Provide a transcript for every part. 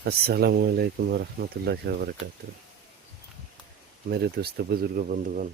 अस्सलामु अलैकुम वरहमतुल्लाहि वबरकातुह। मेरे दोस्त बुजुर्ग बंधुगण,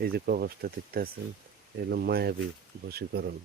এই যে কবরটা দেখতেছেন, এগুলো মায়াবী বশীকরণ,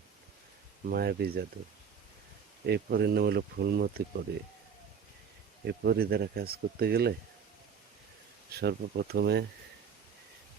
মায়াবী জাদু। এই পরীর নাম হলো ফুলমতি পরী। এই পরী দ্বারা কাজ করতে গেলে সর্বপ্রথমে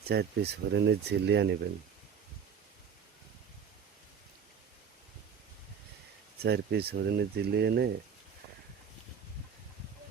4 পিস হরিণের ঝিলিয়া নেবেন। 4 পিস হরিণের ঝিলিয়ে এনে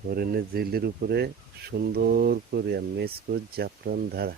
হরিণের ঝিলির উপরে সুন্দর করে মেসকো জাফরান ধারা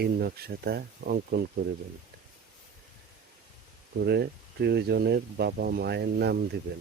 এই নকশাটা অঙ্কন করবেন। করে প্রিয়জনের বাবা মায়ের নাম দিবেন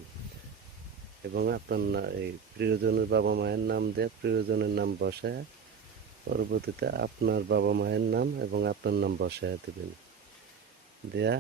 এবং আপনার এই প্রিয়জনের বাবা মায়ের নাম দিয়ে প্রিয়জনের নাম বসায় পরবর্তীতে আপনার বাবা মায়ের নাম এবং আপনার নাম বসায় দেবেন। দেয়া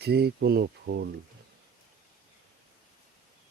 যে কোনো ফুল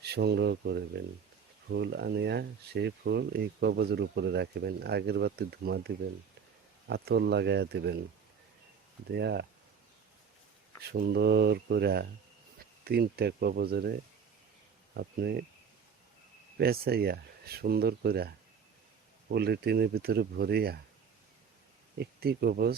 সংগ্রহ করবেন, ফুল আনিয়া সেই ফুল এই কবজের উপরে রাখবেন। আগের বাতি ধুমা দিবেন, আতর লাগাইয়া দিবেন। দেয়া সুন্দর করে 3টা কবজরে আপনি পেঁচাইয়া সুন্দর করে পলিথিনের ভিতরে ভরিয়া একটি কবজ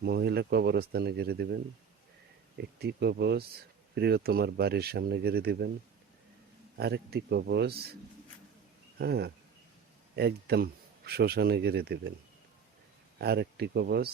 মহিলা কবরস্থানে গেড়ে দিবেন, একটি কবজ প্রিয়তমার বাড়ির সামনে গেড়ে দিবেন, আরেকটি কবজ একদম শ্মশানে গেড়ে দিবেন, আরেকটি কবজ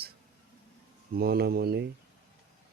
মনামনি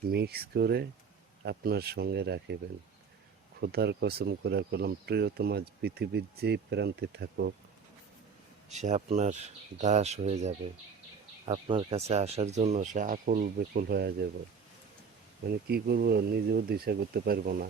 মিক্স করে আপনার সঙ্গে রাখিবেন। খোদার কসম করে করলাম, প্রিয়তমা পৃথিবীর যেই প্রান্তে থাকুক সে আপনার দাস হয়ে যাবে। আপনার কাছে আসার জন্য সে আকুল বেকুল হয়ে যাবে। মানে কি করব নিজেও দিশা করতে পারবো না।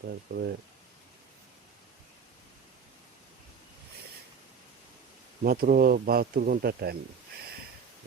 তারপরে মাত্র 72 ঘন্টা টাইম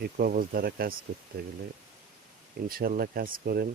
এই কবজ দ্বারা কাজ করতে গেলে। ইনশাল্লাহ কাজ করেন,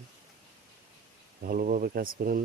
ভালোভাবে কাজ করেন।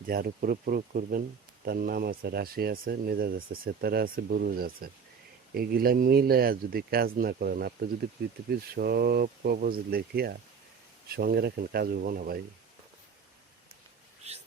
যার উপরে প্রয়োগ করবেন তার নাম আছে, রাশি আছে, মেজাজ আছে, সেতারা আছে, বুরুজ আছে। এগুলা মিলে যদি কাজ না করেন, আপনি যদি পৃথিবীর সব কবজ লেখিয়া সঙ্গে রাখেন, কাজ হবো না ভাই।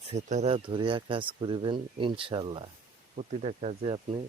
সেতারা ধরিয়া কাজ করিবেন, ইনশাল্লাহ প্রতিটা কাজে আপনি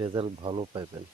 রেজাল্ট ভালো পাইবেন।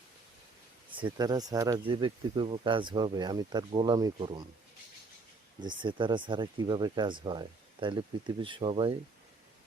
সেতারা ছাড়া যে ব্যক্তি করব কাজ হবে, আমি তার গোলামি করুন যে সেতারা ছাড়া কিভাবে কাজ হয়। তাইলে পৃথিবীর সবাই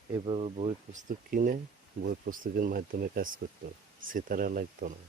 এভাবে বই পুস্তক কিনে বই পুস্তকের মাধ্যমে কাজ করতো, সেতারা লাগতো না।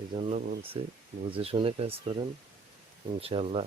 এই জন্য বলছি, বুঝে শুনে কাজ করেন, ইনশাল্লাহ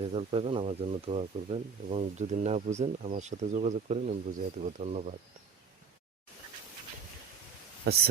রেজাল্ট পাবেন। আমার জন্য দোয়া করবেন এবং যদি না বুঝেন আমার সাথে যোগাযোগ করেন, আমি বুঝিয়ে দেবো। ধন্যবাদ।